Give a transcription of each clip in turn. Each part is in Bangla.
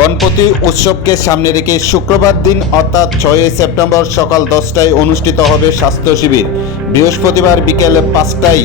গণপতি উৎসবকে সামনে রেখে শুক্রবার দিন অর্থাৎ 6 সেপ্টেম্বর সকাল 10টায় অনুষ্ঠিত হবে স্বাস্থ্য শিবির। বৃহস্পতিবার বিকেল 5টায়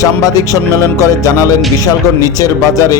সাংবাদিক সম্মেলন করে জানালেন বিশালগড় নিচের বাজারে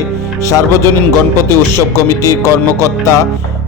সার্বজনীন গণপতি উৎসব কমিটির কর্মকর্তা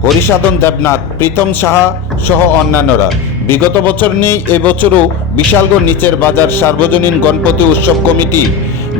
হরিসাধন দেবনাথ, প্রীতম সাহা সহ অন্যান্যরা। বিগত বছর নেই এবছরও বিশালগড় নিচের বাজার সার্বজনীন গণপতি উৎসব কমিটি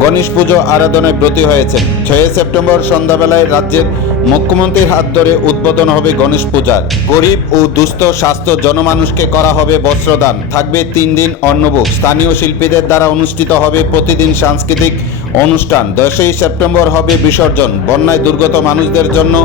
গণেশ পুজো আরাধনায় ব্রতী হয়েছেন। 6 সেপ্টেম্বর সন্ধ্যাবেলায় রাজ্যের মুখ্যমন্ত্রীর হাত ধরে উদ্বোধন হবে গণেশ পূজার। গরিব ও দুস্থ স্বাস্থ্য জনমানুষকে করা হবে বস্ত্রদান, থাকবে 3 দিন অন্নভোগ। স্থানীয় শিল্পীদের দ্বারা অনুষ্ঠিত হবে প্রতিদিন সাংস্কৃতিক অনুষ্ঠান। 10ই সেপ্টেম্বর হবে বিসর্জন। বন্যায় দুর্গত মানুষদের জন্য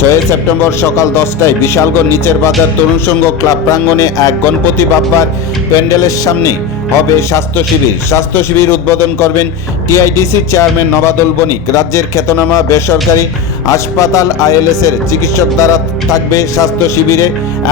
6 সেপ্টেম্বর সকাল 10টায় বিশালগড় নিচের বাজার তরুণ সংঘ ক্লাব প্রাঙ্গণে এক গণপতি বাপ্পার প্যান্ডেলের সামনে হবে স্বাস্থ্য শিবির। স্বাস্থ্য শিবির উদ্বোধন করবেন টিআইডিসির চেয়ারম্যান নবাদুল বণিক। রাজ্যের খ্যাতনামা বেসরকারি হাসপাতাল আইএলএসের চিকিৎসক দ্বারা থাকবে স্বাস্থ্য শিবিরে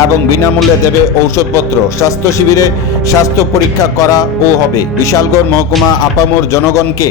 এবং বিনামূল্যে দেবে ঔষধপত্র। স্বাস্থ্য শিবিরে স্বাস্থ্য পরীক্ষা করা ও হবে। বিশালগড় মহকুমা আপামর জনগণকে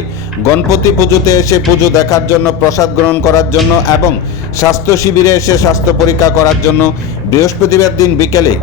গণপতি পুজোতে এসে পুজো দেখার জন্য, প্রসাদ গ্রহণ করার জন্য এবং স্বাস্থ্য শিবিরে এসে স্বাস্থ্য পরীক্ষা করার জন্য বৃহস্পতিবার দিন বিকেলে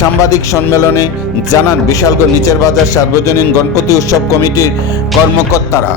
সাংবাদিক সম্মেলনে জানান বিশালগড় নিচের বাজার সার্বজনীন গণপতি উৎসব কমিটির কর্মকর্তারা।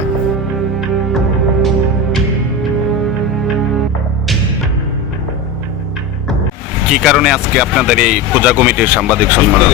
কি কারণে আজকে আপনাদের এই পূজা কমিটির সাংবাদিক সম্মেলন?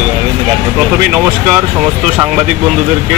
প্রথমেই নমস্কার সমস্ত সাংবাদিক বন্ধুদেরকে।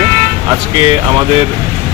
আজকে আমাদের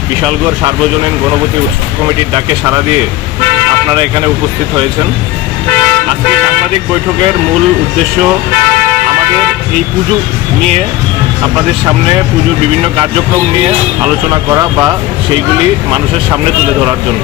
বিশালগড় সার্বজনীন গণপতি উৎসব কমিটির ডাকে সাড়া দিয়ে আপনারা এখানে উপস্থিত হয়েছেন। আজকে সাংবাদিক বৈঠকের মূল উদ্দেশ্য আমাদের এই পুজো নিয়ে, আপনাদের সামনে পুজোর বিভিন্ন কার্যক্রম নিয়ে আলোচনা করা বা সেইগুলি মানুষের সামনে তুলে ধরার জন্য।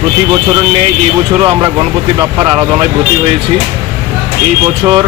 প্রতি বছরের নেই এই বছরও আমরা গণপতি বাপ্পার আরাধনায় ব্রতী হয়েছি। এই বছর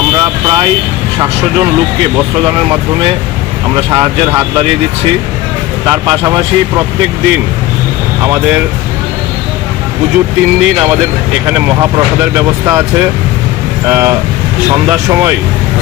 আমরা প্রায় 700 জন লোককে বস্ত্রদানের মাধ্যমে আমরা সাহায্যের হাত বাড়িয়ে দিচ্ছি। তার পাশাপাশি প্রত্যেক দিন আমাদের পুজোর 3 দিন আমাদের এখানে মহাপ্রসাদের ব্যবস্থা আছে। সন্ধ্যার সময়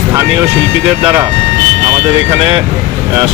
স্থানীয় শিল্পীদের দ্বারা আমাদের এখানে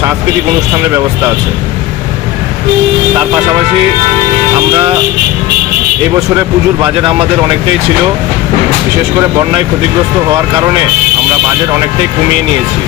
সাংস্কৃতিক অনুষ্ঠানের ব্যবস্থা আছে। তার পাশাপাশি আমরা এবছরে পুজোর বাজেট আমাদের অনেকটাই ছিল, বিশেষ করে বন্যায় ক্ষতিগ্রস্ত হওয়ার কারণে আমরা বাজেট অনেকটাই কমিয়ে নিয়েছি।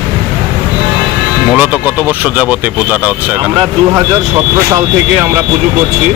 মূলত কত বছর যাবত এই পূজাটা হচ্ছে? আমরা 2017 সাল থেকে আমরা পুজো করছি,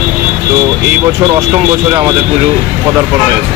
তো এই বছর 8ম বছরে আমাদের পুজো পদার্পণ হয়েছে।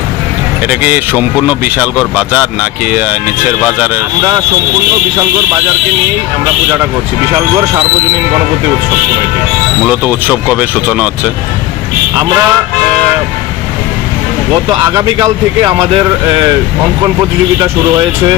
এটা কি সম্পূর্ণ বিশালগড় বাজার নাকি নিচের বাজারের? আমরা সম্পূর্ণ বিশালগড় বাজারকে নিয়েই আমরা পূজাটা করছি। বিশালগড় সার্বজনীন গণপতি উৎসব কমিটি। মূলত উৎসব কবে সূচনা হচ্ছে? আমরা আগামীকাল থেকে আমাদের অঙ্কন প্রতিযোগিতা শুরু হয়েছে।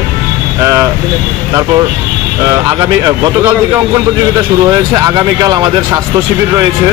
তারপর গতকাল থেকে অঙ্কন প্রতিযোগিতা শুরু হয়েছে। আগামীকাল আমাদের স্বাস্থ্য শিবির রয়েছে।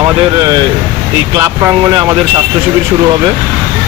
আমাদের এই ক্লাব প্রাঙ্গণে আমাদের স্বাস্থ্য শিবির শুরু হবে।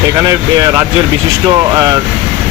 এখানে রাজ্যের বিশিষ্ট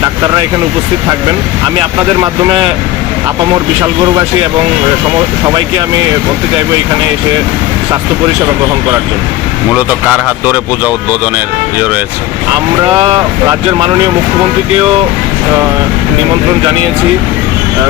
ডাক্তাররা এখানে উপস্থিত থাকবেন। আমি আপনাদের মাধ্যমে আপামর বিশালগড়বাসী এবং সবাইকে আমি বলতে চাইবো এখানে এসে স্বাস্থ্য পরিষেবা গ্রহণ করার জন্য। মূলত কার হাত ধরে পূজা উদ্বোধনের রয়েছে? আমরা রাজ্যের মাননীয় মুখ্যমন্ত্রীকেও নিমন্ত্রণ জানিয়েছি।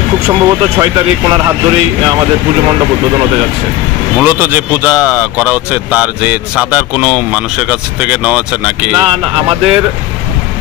খুব সম্ভবত 6 তারিখ ওনার হাত ধরেই আমাদের পুজো মণ্ডপ উদ্বোধন হতে যাচ্ছে। মূলত যে পূজা করা হচ্ছে তার যে চাঁদার কোনো মানুষের কাছ থেকে নেওয়া হচ্ছে নাকি? না, আমাদের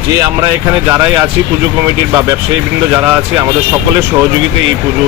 যে আমরা এখানে যারাই আছি পুজো কমিটির বা ব্যবসায়ীবৃন্দ যারা আছে, আমাদের সকলের সহযোগিতায় এই পুজো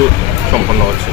সম্পন্ন হচ্ছে।